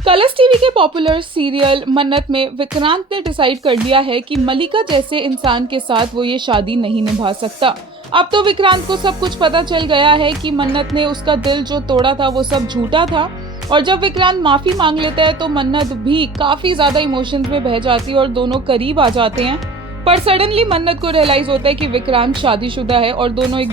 Colors TV के popular serial मन्नत में विक्रांत ने डिसाइड कर लिया है कि मलिका जैसे इंसान के साथ वो ये शादी नहीं निभा सकता। अब तो विक्रांत को सब कुछ पता चल गया है कि मन्नत ने उसका दिल जो तोड़ा था वो सब झूठा था। और जब विक्रांत माफी मांग लेता है तो मन्नत भी काफी ज्यादा इमोशंस में बह जाती है और दोनों करीब आ जाते हैं। पर सडनली मन्नत को रियलाइज होता है कि विक्रांत शादीशुदा है और दोनों एक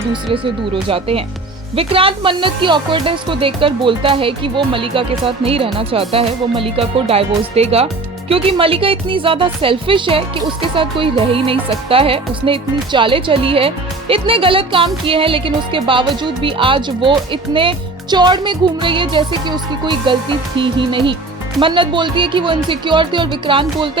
दूसरे से दूर हो जाते हैं। विक्रांत मन्नत की ऑकवर्डनेस को देखकर बोलता है कि वो मलिका के साथ नहीं रहना चाहता है, वो मलिका को डाइवोर्स देगा क्योंकि मलिका इतनी ज्यादा सेल्फिश है कि उसके साथ कोई रह ही नहीं सकता है। उसने इतनी चालें चली है, इतने गलत काम किए हैं, लेकिन उसके बावजूद भी आज वो इतने चौड़ में घूम रही है जैसे कि उसकी कोई गलती थी ही नहीं। मन्नत बोलती है कि वो इनसिक्योर थी और विक्रांत बोलते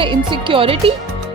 हैं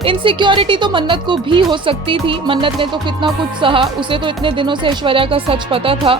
इनसिक्योरिटी तो मन्नत को भी हो सकती थी। मन्नत ने तो कितना कुछ सहा, उसे तो इतने दिनों से ऐश्वर्या का सच पता था।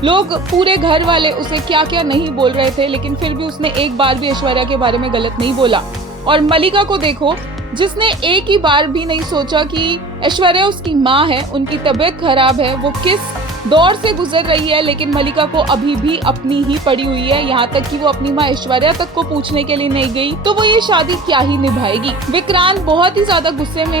लोग पूरे घर वाले उसे क्या क्या नहीं बोल रहे थे, लेकिन फिर भी उसने एक बार भी ऐश्वर्या के बारे में गलत नहीं बोला। और मलिका को देखो, जिसने एक ही बार भी नहीं सोचा कि ऐश्वर्या उसकी माँ है, उनकी तबीयत खराब है, वो किस दौर से गुजर रही है, लेकिन मलिका को अभी भी अपनी ही पड़ी हुई है। यहाँ तक कि वो अपनी माँ ऐश्वर्या तक को पूछने के लिए नहीं गई, तो वो ये शादी क्या ही निभाएगी। विक्रांत बहुत ही ज्यादा गुस्से में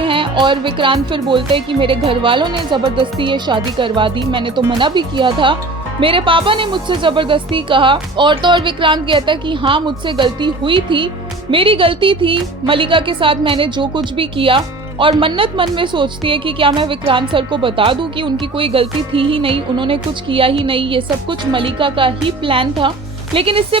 है और विक्रांत फिर बोलते हैं कि मेरे घर वालों ने जबरदस्ती ये शादी करवा दी, मैंने तो मना भी किया था, मेरे पापा ने मुझसे जबरदस्ती कहा। और तो और विक्रांत कहता है कि हाँ, मुझसे गलती हुई थी, मेरी गलती थी, मलिका के साथ मैंने जो कुछ भी किया। और मन्नत मन में सोचती है कि क्या मैं विक्रांत सर को बता दूं कि उनकी कोई गलती थी ही नहीं, उन्होंने कुछ किया ही नहीं, ये सब कुछ मलिका का ही प्लान था। लेकिन इससे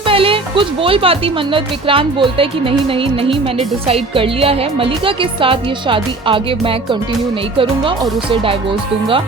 पहले कुछ बोल पाती मन्नत, विक्रांत बोलता है कि नहीं, मैंने डिसाइड कर लिया है, मलिका के साथ ये शादी आगे मैं कंटिन्यू नहीं करूंगा और उसे डाइवोर्स दूंगा।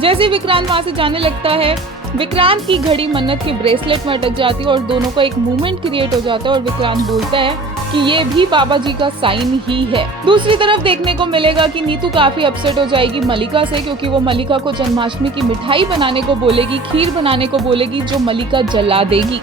जैसे विक्रांत वहां से जाने लगता है, विक्रांत की घड़ी मन्नत के ब्रेसलेट में अटक जाती है और दोनों का एक मूवमेंट क्रिएट हो जाता है और विक्रांत बोलता है कि ये भी बाबा जी का साइन ही है। दूसरी तरफ देखने को मिलेगा कि नीतू काफी अपसेट हो जाएगी मलिका से, क्योंकि वो मलिका को जन्माष्टमी की मिठाई बनाने को बोलेगी, खीर बनाने को बोलेगी, जो मलिका जला देगी।